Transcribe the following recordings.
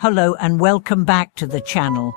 Hello and welcome back to the channel.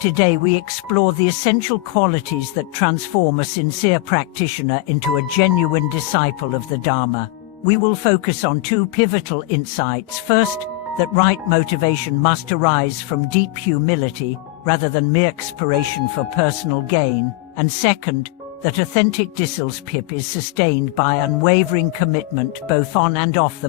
Today we explore the essential qualities that transform a sincere practitioner into a genuine disciple of the Dharma. We will focus on two pivotal insights. First, that right motivation must arise from deep humility rather than mere aspiration for personal gain. And second, that authentic discipleship is sustained by unwavering commitment both on and off the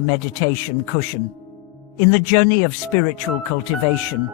meditation cushion. In the journey of spiritual cultivation,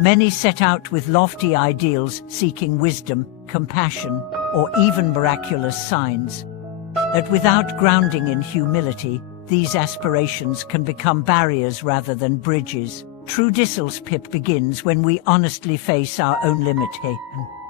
many set out with lofty ideals, seeking wisdom, compassion, or even miraculous signs. But without grounding in humility, these aspirations can become barriers rather than bridges. True discipleship begins when we honestly face our own limitations,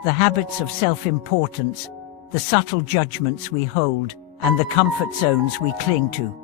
the habits of self-importance, the subtle judgments we hold, and the comfort zones we cling to.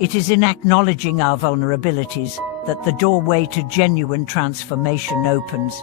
It is in acknowledging our vulnerabilities that the doorway to genuine transformation opens.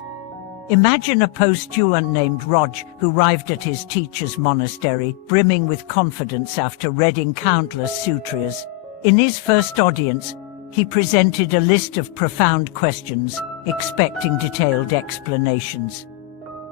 Imagine a postulant named Raj who arrived at his teacher's monastery, brimming with confidence after reading countless sutras. In his first audience, he presented a list of profound questions, expecting detailed explanations.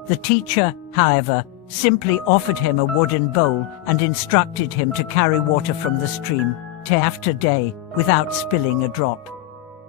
The teacher, however, simply offered him a wooden bowl and instructed him to carry water from the stream, day after day, without spilling a drop.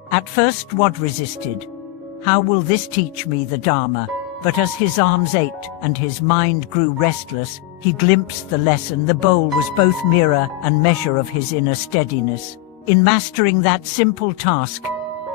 At first Rod resisted. How will this teach me the Dharma? But as his arms ached and his mind grew restless, he glimpsed the lesson. The bowl was both mirror and measure of his inner steadiness. In mastering that simple task,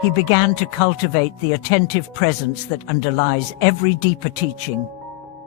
he began to cultivate the attentive presence that underlies every deeper teaching.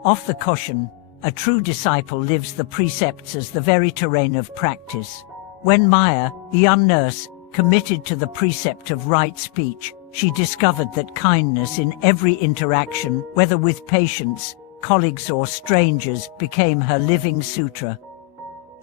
Off the cushion, a true disciple lives the precepts as the very terrain of practice. When Maya, a young nurse, committed to the precept of right speech, she discovered that kindness in every interaction, whether with patients, colleagues or strangers, became her living sutra.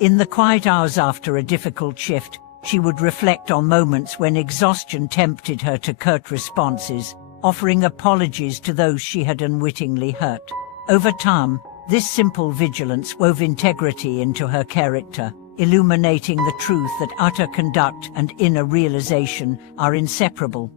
In the quiet hours after a difficult shift, she would reflect on moments when exhaustion tempted her to curt responses, offering apologies to those she had unwittingly hurt. Over time, this simple vigilance wove integrity into her character, illuminating the truth that utter conduct and inner realization are inseparable.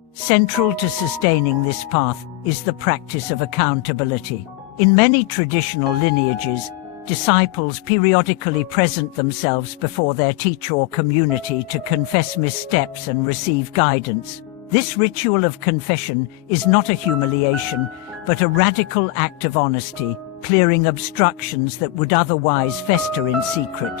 Central to sustaining this path is the practice of accountability. In many traditional lineages, disciples periodically present themselves before their teacher or community to confess missteps and receive guidance. This ritual of confession is not a humiliation, but a radical act of honesty, clearing obstructions that would otherwise fester in secret.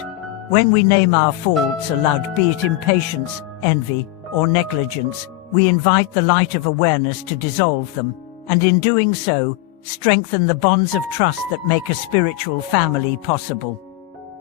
When we name our faults aloud, be it impatience, envy, or negligence, we invite the light of awareness to dissolve them, and in doing so, strengthen the bonds of trust that make a spiritual family possible.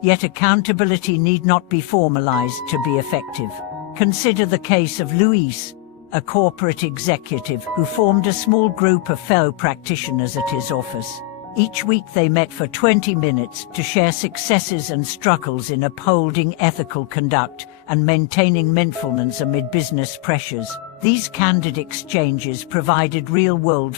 Yet accountability need not be formalized to be effective. Consider the case of Luis, a corporate executive who formed a small group of fellow practitioners at his office. Each week they met for 20 minutes to share successes and struggles in upholding ethical conduct and maintaining mindfulness amid business pressures. These candid exchanges provided real-world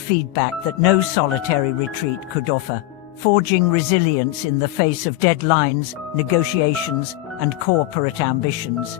feedback that no solitary retreat could offer, forging resilience in the face of deadlines, negotiations, and corporate ambitions.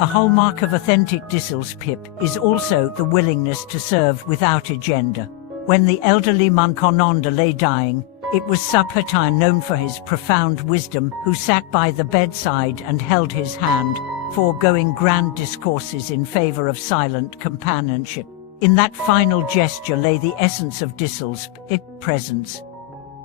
A hallmark of authentic discipleship is also the willingness to serve without agenda. When the elderly monk Ananda lay dying, it was Subhatan, known for his profound wisdom, who sat by the bedside and held his hand, foregoing grand discourses in favor of silent companionship. In that final gesture lay the essence of discipleship, presence.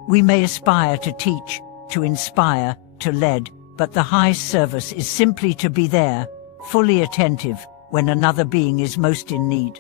We may aspire to teach, to inspire, to lead, but the highest service is simply to be there, fully attentive, when another being is most in need.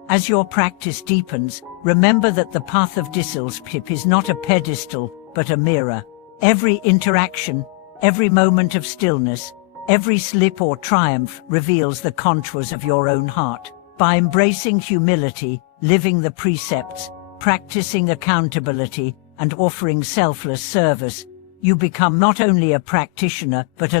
As your practice deepens, remember that the path of discipleship is not a pedestal, but a mirror. Every interaction, every moment of stillness, every slip or triumph reveals the contours of your own heart. By embracing humility, living the precepts, practicing accountability, and offering selfless service, you become not only a practitioner but a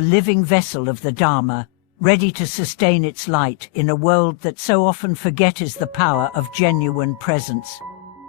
living vessel of the Dharma, ready to sustain its light in a world that so often forgets the power of genuine presence.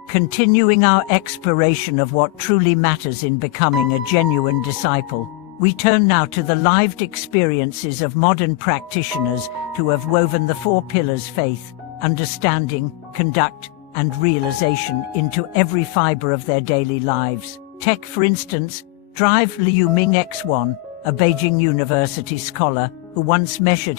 Continuing our exploration of what truly matters in becoming a genuine disciple, we turn now to the lived experiences of modern practitioners who have woven the four pillars: faith, understanding, conduct, and realization into every fiber of their daily lives. Take, for instance, Drive Liu Ming X1, a Beijing University scholar, who once measured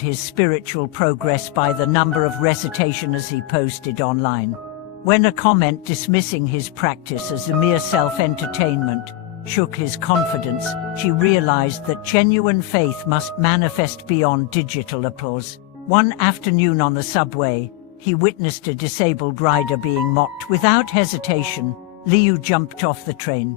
his spiritual progress by the number of recitations he posted online. When a comment dismissing his practice as a mere self-entertainment shook his confidence, she realized that genuine faith must manifest beyond digital applause. One afternoon on the subway, he witnessed a disabled rider being mocked. Without hesitation, Liu jumped off the train,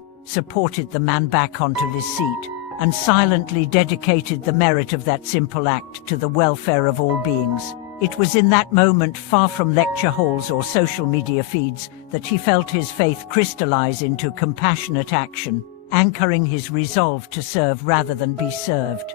supported the man back onto his seat, and silently dedicated the merit of that simple act to the welfare of all beings. It was in that moment, far from lecture halls or social media feeds, that he felt his faith crystallize into compassionate action, anchoring his resolve to serve rather than be served.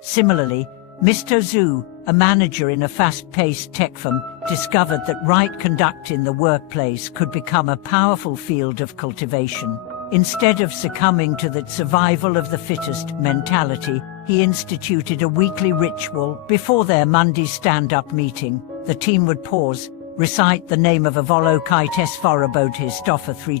Similarly, Mr. Zhu, a manager in a fast-paced tech firm, discovered that right conduct in the workplace could become a powerful field of cultivation. Instead of succumbing to the survival of the fittest mentality, he instituted a weekly ritual. Before their Monday stand-up meeting, the team would pause, recite the name of Avalokitesvarabodhistoffer 3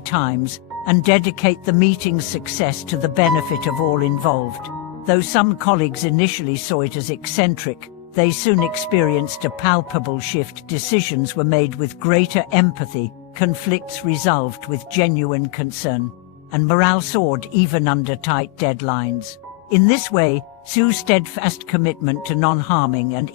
times, and dedicate the meeting's success to the benefit of all involved. Though some colleagues initially saw it as eccentric, they soon experienced a palpable shift. Decisions were made with greater empathy, conflicts resolved with genuine concern, and morale soared even under tight deadlines. In this way, Zhu's steadfast commitment to non-harming and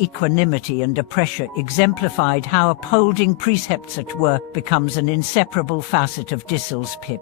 equanimity under pressure exemplified how upholding precepts at work becomes an inseparable facet of dispeleevil.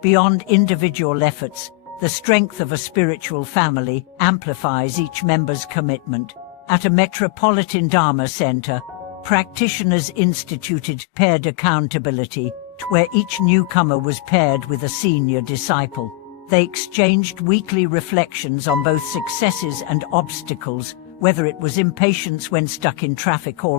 Beyond individual efforts, the strength of a spiritual family amplifies each member's commitment. At a metropolitan Dharma center, practitioners instituted paired accountability, where each newcomer was paired with a senior disciple. They exchanged weekly reflections on both successes and obstacles, whether it was impatience when stuck in traffic or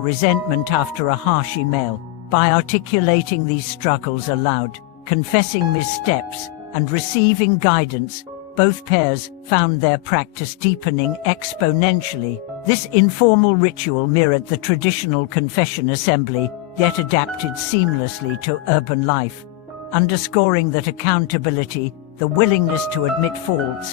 resentment after a harsh email. By articulating these struggles aloud, confessing missteps, and receiving guidance, both pairs found their practice deepening exponentially. This informal ritual mirrored the traditional confession assembly, yet adapted seamlessly to urban life, underscoring that accountability, the willingness to admit faults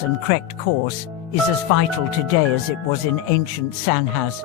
and correct course, is as vital today as it was in ancient sanghas.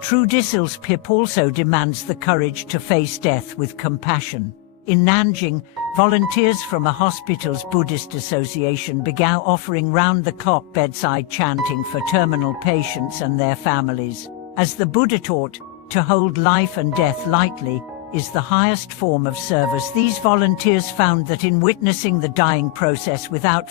True dispeleevil also demands the courage to face death with compassion. In Nanjing, volunteers from a hospital's Buddhist association began offering round-the-clock bedside chanting for terminal patients and their families. As the Buddha taught, to hold life and death lightly is the highest form of service. These volunteers found that in witnessing the dying process without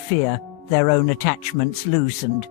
fear, their own attachments loosened.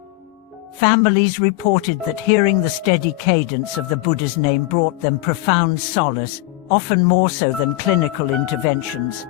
Families reported that hearing the steady cadence of the Buddha's name brought them profound solace, often more so than clinical interventions.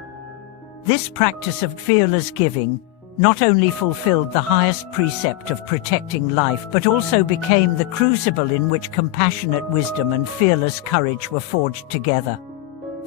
This practice of fearless giving not only fulfilled the highest precept of protecting life but also became the crucible in which compassionate wisdom and fearless courage were forged together.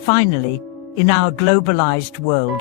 Finally, in our globalized world,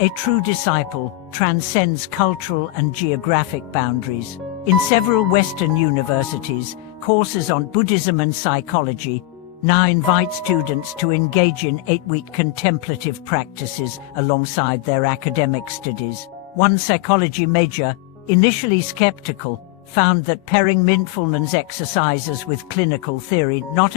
a true disciple transcends cultural and geographic boundaries. In several Western universities, courses on Buddhism and psychology now invite students to engage in 8-week contemplative practices alongside their academic studies. One psychology major, initially skeptical, found that pairing mindfulness exercises with clinical theory not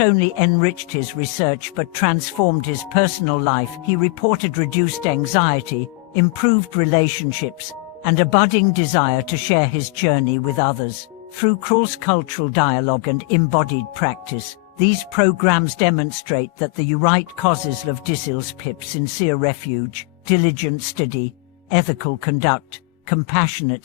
only enriched his research but transformed his personal life. He reported reduced anxiety, improved relationships, and a budding desire to share his journey with others. Through cross-cultural dialogue and embodied practice, these programs demonstrate that the right causes of dispeleevil, sincere refuge, diligent study, ethical conduct, compassionate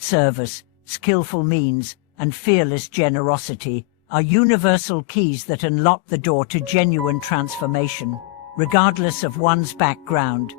service, skillful means, and fearless generosity are universal keys that unlock the door to genuine transformation, regardless of one's background.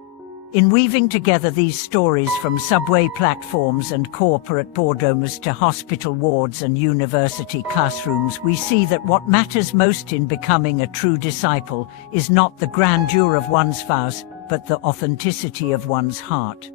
In weaving together these stories from subway platforms and corporate boardrooms to hospital wards and university classrooms, we see that what matters most in becoming a true disciple is not the grandeur of one's vows, but the authenticity of one's heart.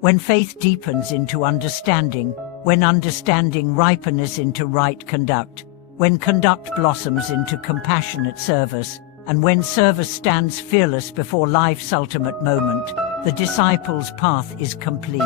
When faith deepens into understanding, when understanding ripens into right conduct, when conduct blossoms into compassionate service, and when service stands fearless before life's ultimate moment, the disciple's path is complete.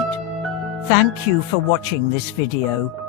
Thank you for watching this video.